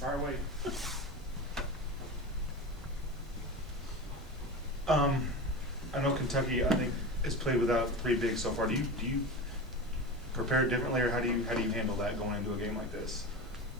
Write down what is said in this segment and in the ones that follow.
Far away. I know Kentucky, I think, has played without three bigs so far. Do you prepare differently, or how do you handle that going into a game like this?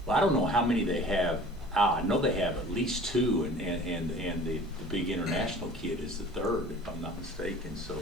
Well, I don't know how many they have. I know they have at least two, and the big international kid is the third, if I'm not mistaken. So,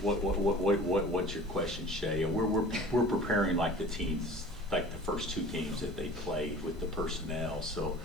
what's your question, Shay? We're preparing like the teams, like the first two games that they played with the personnel. So,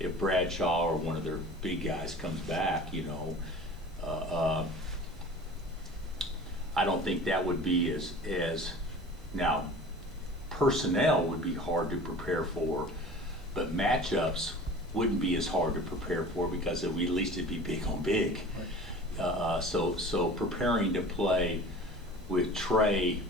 if Bradshaw or one of their big guys comes back, you know, I don't think that would be as now. Personnel would be hard to prepare for, but matchups wouldn't be as hard to prepare for because at least it'd be big on big. So preparing to play with Trey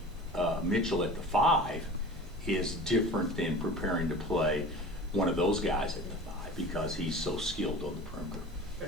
Mitchell at the 5 is different than preparing to play one of those guys at the 5 because he's so skilled on the perimeter.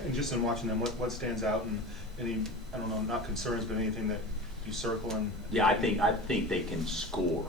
And just in watching them, what stands out, and any, I don't know, not concerns, but anything that you circle and? Yeah, I think they can score.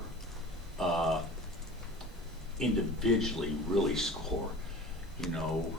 Individually really score, you know,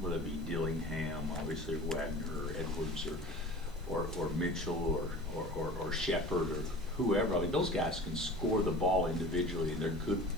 whether it be Dillingham, obviously Wagner, or Edwards, or Mitchell, or Shepard, or whoever. I mean, those guys can score the ball individually, and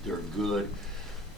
they're good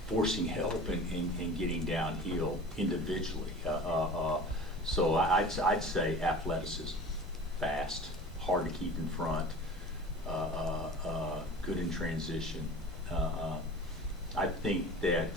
forcing help and getting downhill individually. So I'd say athleticism, fast, hard to keep in front. Good in transition. I think that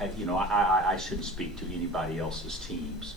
I shouldn't speak to anybody else's teams,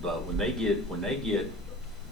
but when they get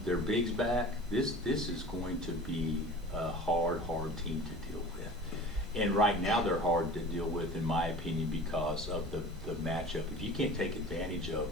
their bigs back, this is going to be a hard team to deal with. And right now they're hard to deal with, in my opinion, because of the matchup. If you can't take advantage of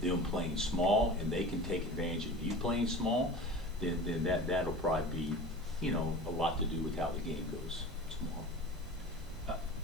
them playing small, and they can take advantage of you playing small, then that'll probably be, you know, a lot to do with how the game goes tomorrow.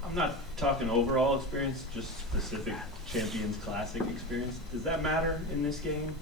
I'm not talking overall experience, just specific Champions Classic experience. Does that matter in this game?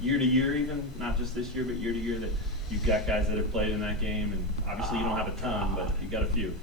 Year to year even, not just this year, but year to year, that you've got guys that have played in that game, and obviously you don't have a ton, but you've got a few.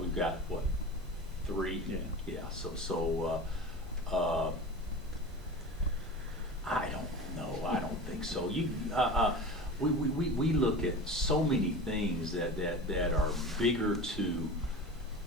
We've got, what, 3? Yeah. So I don't know. I don't think so. We look at so many things that are bigger to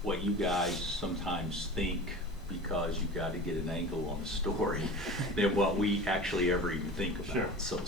what you guys sometimes think, because you got to get an angle on the story, than what we actually ever even think about. Sure. So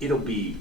it'll be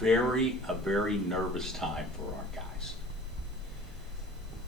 a very nervous time for our guys.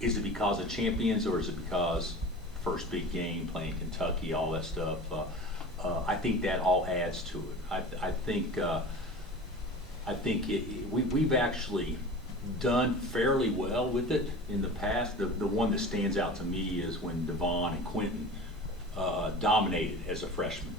Is it because of champions, or is it because first big game, playing Kentucky, all that stuff? I think that all adds to it. I think we've actually done fairly well with it in the past. The one that stands out to me is when Devon and Quentin dominated as a freshman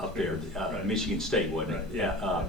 up there, right. Michigan State, wasn't it? Right. Yeah.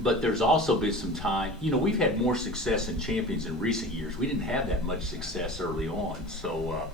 But there's also been some time, you know, we've had more success in champions in recent years. We didn't have that much success early on. So,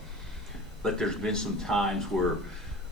but there's been some times where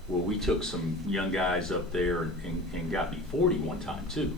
we took some young guys up there and got me 40 one time too.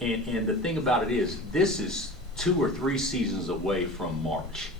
And the thing about it is, this is 2 or 3 seasons away from March.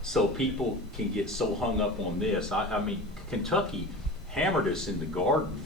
So people can get so hung up on this. I mean, Kentucky hammered us in the Garden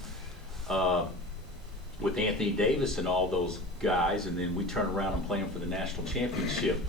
with Anthony Davis and all those guys, and then we turn around and play them for the national championship,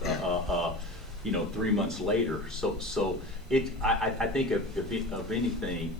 3 months later. So I think if anything,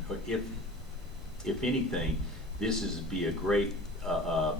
this is be a great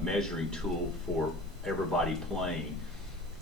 measuring tool for everybody playing,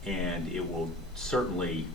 and it will certainly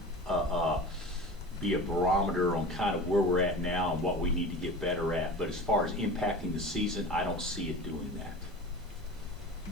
be a barometer on kind of where we're at now and what we need to get better at. But as far as impacting the season, I don't see it doing that.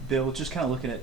Bill, just kind of looking at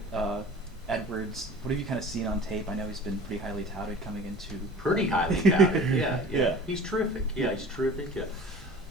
Edwards, what have you kind of seen on tape? I know he's been pretty highly touted coming into. Pretty highly touted, yeah. Yeah. He's terrific. Yeah, he's terrific.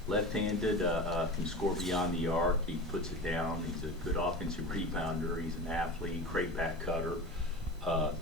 Left-handed, can score beyond the arc. He puts it down. He's a good offensive rebounder. He's an athlete, great back cutter.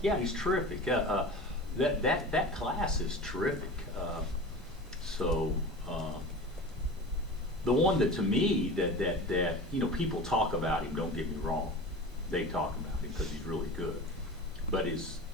He's terrific. That class is terrific. The one that, to me, that people talk about him. Don't get me wrong, they talk about him because he's really good.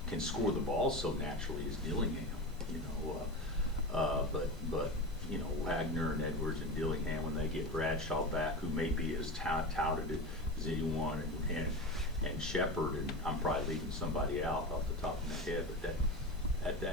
can score the ball so naturally is Dillingham, you know. But you know, Wagner and Edwards and Dillingham, when they get Bradshaw back, who may be as touted as anyone, and Shepard, and I'm probably leaving somebody out off the top of my head, but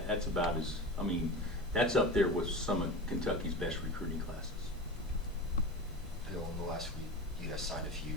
that's about as, I mean, that's up there with some of Kentucky's best recruiting classes. Bill, in the last week, you guys signed a few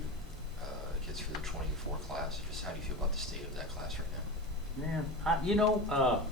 kids for the 24 class. Just how do you feel about the state of that class right now? Man, you know,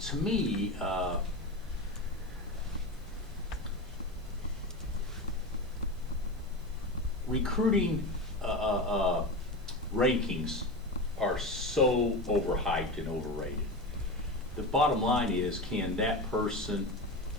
to me, recruiting rankings are so overhyped and overrated. The bottom line is, can that person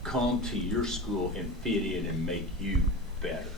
come to your school and fit in and make you better?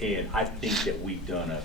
And I think that we've done a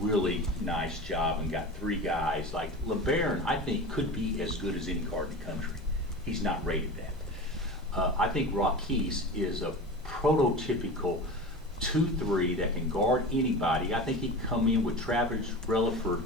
really nice job and got 3 guys. Like LeBaron, I think, could be as good as any guard in the country. He's not rated that. I think Rakis is a prototypical 2-3 that can guard anybody. I think he can come in with Travis Relaford,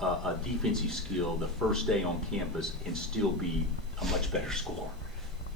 a defensive skill the first day on campus and still be a much better scorer.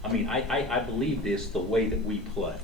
I mean, I believe this the way that we play.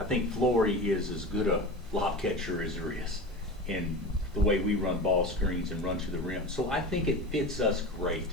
I think Flory is as good a lob catcher as there is, and the way we run ball screens and run to the rim. So I think it fits us great.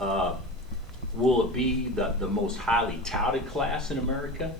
Will it be the most highly touted class in America?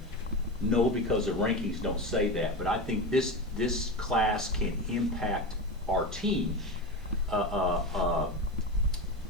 No, because the rankings don't say that. But I think this class can impact our team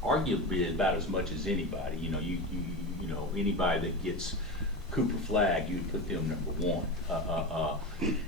arguably about as much as anybody. You know, you know, anybody that gets Cooper Flag, you'd put them #1,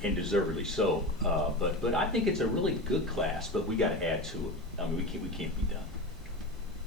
and deservedly so. But I think it's a really good class, but we got to add to it. I mean, we can't be done.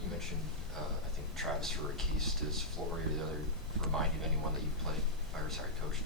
You mentioned, I think, Travis Rakis. Does Flory or the other remind you of anyone that you've played, or sorry, coached?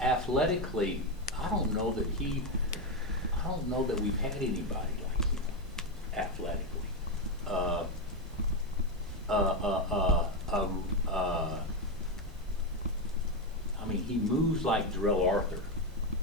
Athletically, I don't know that we've had anybody like him athletically. I mean, he moves like Darrell Arthur,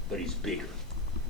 but he's bigger.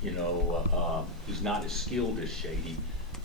You know, he's not as skilled as Shady,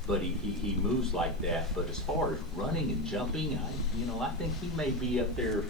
but he moves like that. But as far as running and jumping, I think he may be up there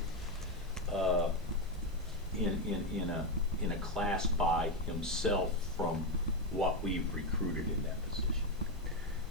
in a class by himself from what we've recruited in that position.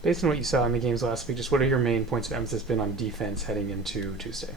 Based on what you saw in the games last week, just what are your main points of emphasis been on defense heading into Tuesday?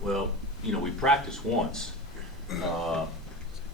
Well, you know, we practiced once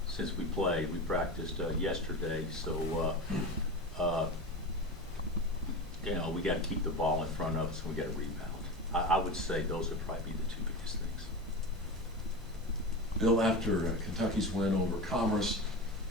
since we played. We practiced yesterday, so you know, we got to keep the ball in front of us and we got to rebound. I would say those would probably be the 2 biggest things. Bill, after Kentucky's win over Commerce,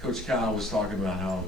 Coach Cal was talking about how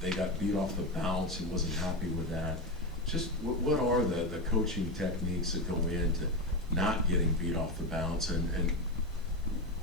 they got beat off the bounce. He wasn't happy with that. Just what are the coaching techniques that go into not getting beat off the bounce, and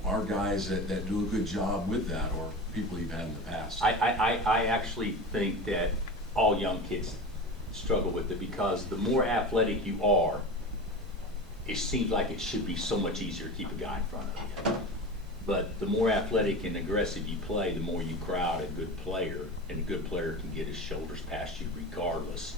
are guys that do a good job with that, or people you've had in the past? I actually think that all young kids struggle with it, because the more athletic you are, it seems like it should be so much easier to keep a guy in front of you. But the more athletic and aggressive you play, the more you crowd a good player, and a good player can get his shoulders past you regardless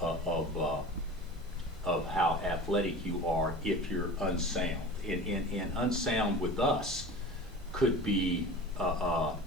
of how athletic you are if you're unsound. And unsound with us could be wrong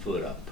foot up.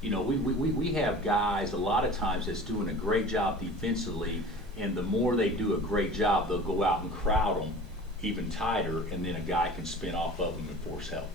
You know, we have guys a lot of times that's doing a great job defensively, and the more they do a great job, they'll go out and crowd them even tighter, and then a guy can spin off of them and force help.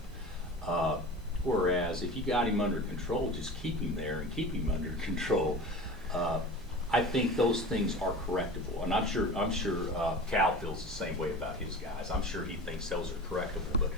Whereas if you got him under control, just keep him there and keep him under control. I think those things are correctable, and I'm sure Cal feels the same way about his guys. I'm sure he thinks those are correctable, but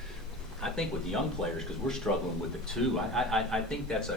I think with the young players, because we're struggling with it too, I think that's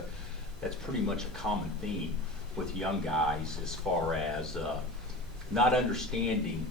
pretty much a common theme with young guys, as far as not understanding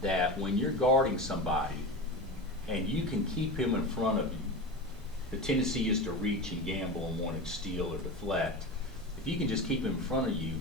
that when you're guarding somebody and you can keep him in front of you, the tendency is to reach and gamble and want to steal or deflect. If you can just keep him in front of you,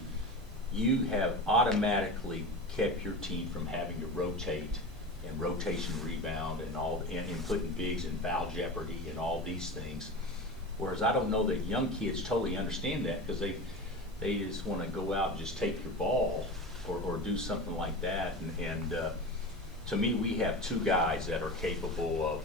you have automatically kept your team from having to rotate and rotation rebound and putting bigs in foul jeopardy and all these things. Whereas I don't know that young kids totally understand that, because they just want to go out and just take your ball or do something like that. And to me, we have two guys that are capable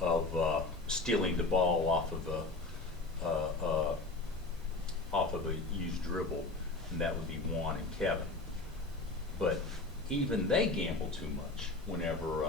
of stealing the ball off of a used dribble, and that would be Juan and Kevin. But even they gamble too much whenever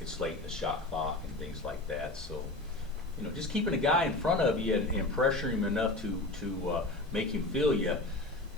it's late in the shot clock and things like that. So, you know, just keeping a guy in front of you and pressuring him enough to make him feel you,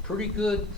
pretty good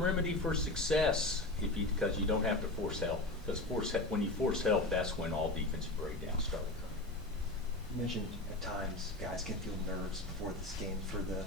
remedy for success, because you don't have to force help. Because when you force help, that's when all defensive breakdowns start occurring. You mentioned at times guys can feel nerves before this game for the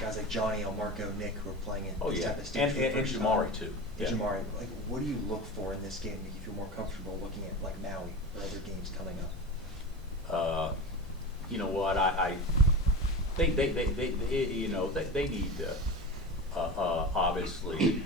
guys like Johnny, Marco, Nick, who are playing in Oh this yeah, type of stage for the and first Jamari time. too. And Yeah. Jamari, like, what do you look for in this game to make you feel more comfortable looking at like Maui or other games coming up? You know what, they you know, they need obviously,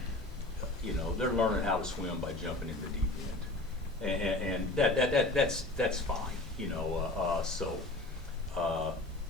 you know, they're learning how to swim by jumping in the deep end, and that's fine, you know.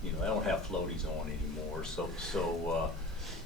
You know, I don't have floaties on anymore, so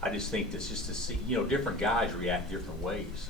I just think that's just to see, you know, different guys react different ways.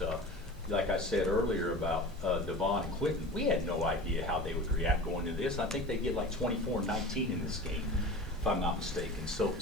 Like I said earlier about Devon and Quentin, we had no idea how they would react going into this. I think they get like 24-19 in this game, if I'm not mistaken. So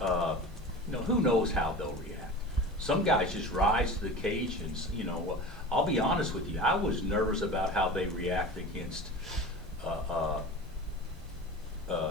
you know, who knows how they'll react. Some guys just rise to the occasions. You know, I'll be honest with you, I was nervous about how they react against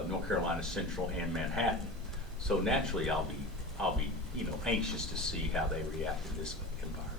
North Carolina Central and Manhattan. So naturally, I'll be you know, anxious to see how they react in this environment.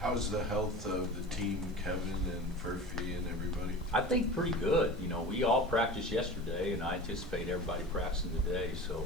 How's the health of the team, Kevin and Furphy and everybody? I think pretty good. You know, we all practiced yesterday, and I anticipate everybody practicing today. So,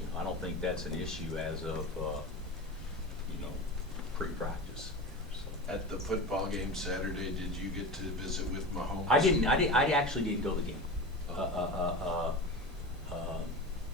you know, I don't think that's an issue as of you know, pre-practice. So. At the football game Saturday, did you get to visit with Mahomes? I didn't. I actually didn't go to the game.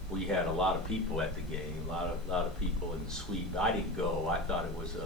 We had a lot of people at the game, a lot of people in the suite. I didn't go. I thought it was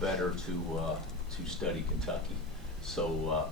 better to study Kentucky. So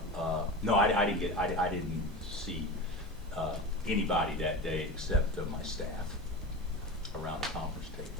no, I didn't see anybody that day except my staff around the conference table.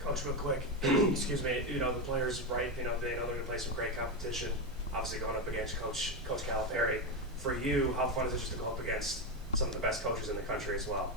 Coach, real quick, excuse me, you know, the players, right, you know, they know they're going to play some great competition, obviously going up against Coach Calipari. For you, how fun is it just to go up against some of the best coaches in the country as well?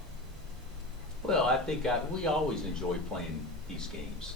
Well, I think we always enjoy playing these games.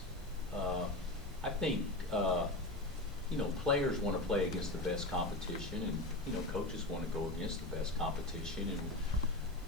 I think, you know, players want to play against the best competition, and, you know, coaches want to go against the best competition. And,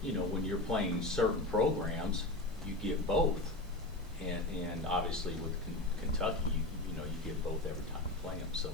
you know, when you're playing certain programs, you get both. And obviously with Kentucky, you know, you get both every time you play them. So,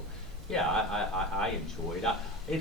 yeah, I enjoy it.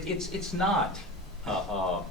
It's not an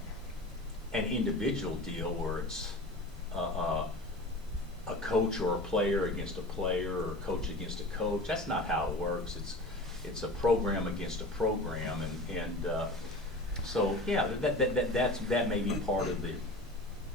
individual deal where it's a coach or a player against a player or a coach against a coach. That's not how it works. It's a program against a program, and so yeah, that may be part of the,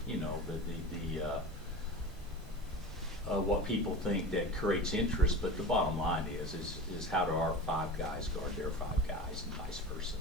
you know, what people think that creates interest, but the bottom line is how do our five guys guard their five guys and vice versa.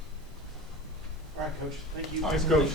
All right, Coach, thank you. All right, Coach.